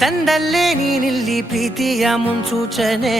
ತಂದಲ್ಲೇ ನೀನಿಲ್ಲಿ ಪ್ರೀತಿಯ ಮುನ್ಸೂಚನೆ,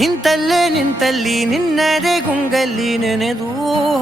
ನಿಂತಲ್ಲಿ ನಿನ್ನದೇ ಗುಂಗಲ್ಲಿ ನೆನೆದು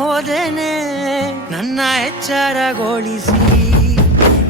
ಹೋದೆನೆ. ನನ್ನ ಎಚ್ಚರಗೊಳಿಸಿ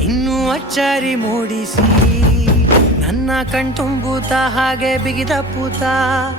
ಇನ್ನೂ ಅಚ್ಚರಿ ಮೂಡಿಸಿ, ನನ್ನ ಕಣ್ತುಂಬುತ್ತ ಹಾಗೆ ಬಿಗಿದ ಪೂತ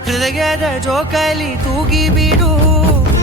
ಹೃದಯದ ಜೋಕಾಲಿ ತೂಗಿ ಬಿಡು.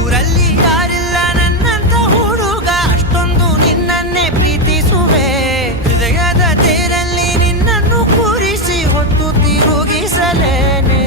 ಊರಲ್ಲಿ ಯಾರಿಲ್ಲ ನನ್ನಂತ ಹುಡುಗ, ಅಷ್ಟೊಂದು ನಿನ್ನನ್ನೇ ಪ್ರೀತಿಸುವೆ. ಹೃದಯದ ತೇರಲ್ಲಿ ನಿನ್ನನ್ನು ಕೂರಿಸಿ ಹೊತ್ತು ತಿರುಗಿಸಲೇನೆ.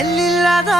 ಎಲ್ಲಿಲ್ಲದ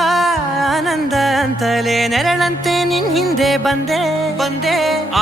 ಆನಂದ ಅಂತಲೇ ನೆರಳಂತೆ ನಿನ್ ಹಿಂದೆ ಬಂದೆ.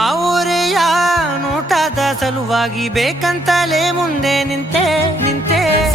ಆ ಊರೆಯ ನೋಟದ ಸಲುವಾಗಿ ಬೇಕಂತಲೇ ಮುಂದೆ ನಿಂತೆ.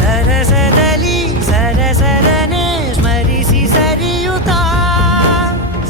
ಸರಸದಲ್ಲಿ ಸರಸರನೆ ಸ್ಮರಿಸಿ ಸರಿಯುತ್ತಾ,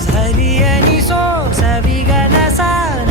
ಸರಿಯನಿಸೋ ಸವಿಗನಸ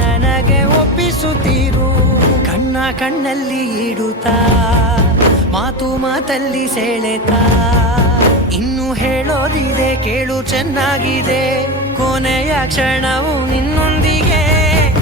ನನಗೆ ಒಪ್ಪಿಸುತ್ತೀರು. ಕಣ್ಣಲ್ಲಿ ಇಡುತ್ತಾ, ಮಾತಲ್ಲಿ ಸೆಳೆತಾ, ಇನ್ನು ಹೇಳೋದಿದೆ ಕೇಳು ಚೆನ್ನಾಗಿದೆ. ಕೊನೆಯ ಕ್ಷಣವು ನಿನ್ನೊಂದಿಗೆ.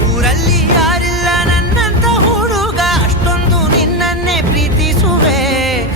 ಊರಲ್ಲಿ ಯಾರಿಲ್ಲ ನನ್ನಂತ ಹುಡುಗ, ಅಷ್ಟೊಂದು ನಿನ್ನನ್ನೇ ಪ್ರೀತಿಸುವೆ.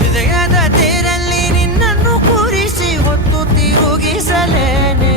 ಹೃದಯದ ತೇರಲ್ಲಿ ನಿನ್ನನ್ನು ಕೂರಿಸಿ ಹೊತ್ತು ತಿರುಗಿಸಲೇನೆ.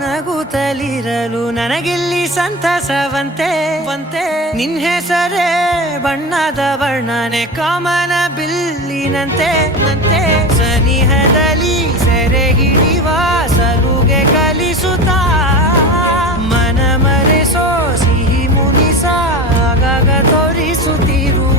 ನಗುತ್ತಲಿರಲು ನನಗಿಲ್ಲಿ ಸಂತಸವಂತೆ. ನಿನ್ ಹೆಸರೇ ಬಣ್ಣದ ವರ್ಣನೆ ಕಾಮನ ಬಿಲ್ಲಿನಂತೆ. ಸನಿಹದಲ್ಲಿ ಸೆರೆ ಹಿಡಿಯುವ ಸಲುಗೆ ಕಲಿಸುತ್ತಾ, ಮನ ಮರೆಸೋ ಸಿಹಿ ಮುನಿಸ ಆಗಾಗ ತೋರಿಸುತ್ತೀರು.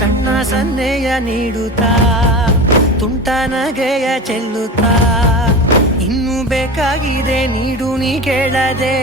ಸಣ್ಣ ಸನ್ನೆಯ ನೀಡುತ್ತಾ, ತುಂಟ ನಗೆಯ ಚೆಲ್ಲುತ್ತಾ, ಇನ್ನು ಬೇಕಾಗಿದೆ ನೀಡು ನೀ ಕೇಳದೆ.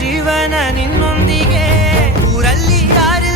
ಜೀವನ ನಿನ್ನೊಂದಿಗೆ. ಊರಲ್ಲಿ ಯಾರಿಲ್ಲ